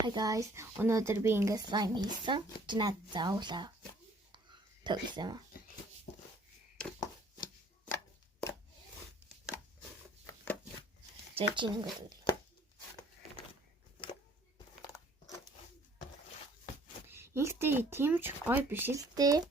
Hi guys, өнөөдөр би ингээд slime хийсэн. Чи надад заавлаа. Тэгсэн. Зэчин ингээд. Ихтэй тимч гой биш л дээ.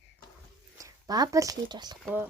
Бабл хийж болохгүй.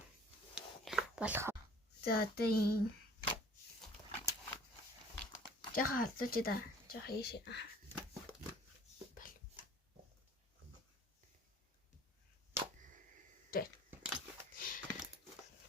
Болох. За одоо ийм жаха халдууч да. Жаха ийш.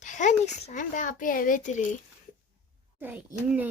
Дахиад нэг слайм байгаа би аваад ирээ. За энэ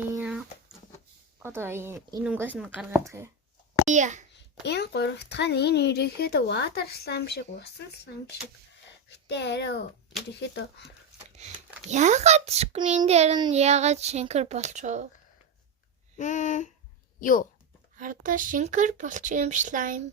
одоо энэ унгаас нь гаргаад хэ. Яа. Энэ гурав дахь нь энэ ирэхэд water slime шиг усан slime шиг. Гэтэ арай ирэхэд яагаад скрин дээр нь яагаад шинкер болчихоо? Юу? Хардаа шинкер болчих юм slime.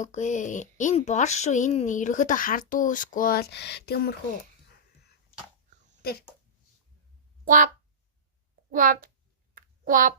Окей. Энэ бор шүү. Энэ ирэхэд хардуу эсвэл тиймэрхүү. Тэг. Гвап. Гвап. Гвап.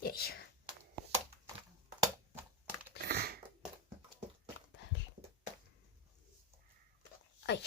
Яй. Ай.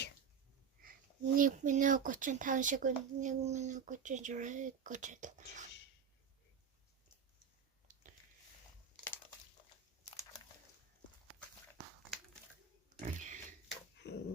1 минут 35 секунд, 1 минут 36.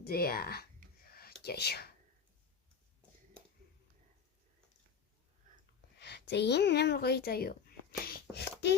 Яа. Яй. За энэ амар гоё заяа. Гэтэ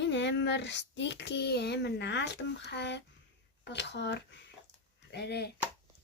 энэ амар стики, амар наалдамхай болохоор арай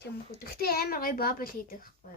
тиймэрхүү. Гэтэ амар гоё бабл хийдэг байхгүй.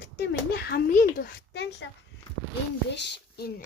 Гэтэ миний хамгийн дуртай нь л энэ биш, энэ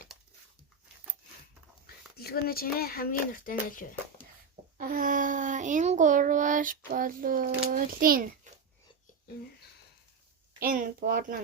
дэлгүүрний чиний хамгийн дуртай нь л вэ? Энэ гурваш болвол энэ борно.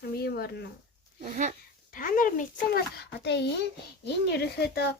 Хамгийн борно. Та нар мэдсэн бол одоо энэ ерөөхдөө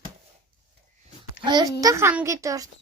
хоёр дахь хамгийн дуртай.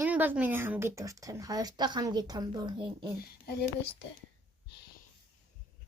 Энэ бол миний хамгийн дуртай. Хоёр дахь хамгийн том бүр энэ. Аль биштэй.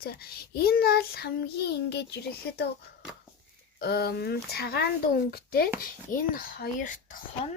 За энэ бол хамгийн ингэж ерөөхдөө цагаан өнгөтэй. Энэ хоёр том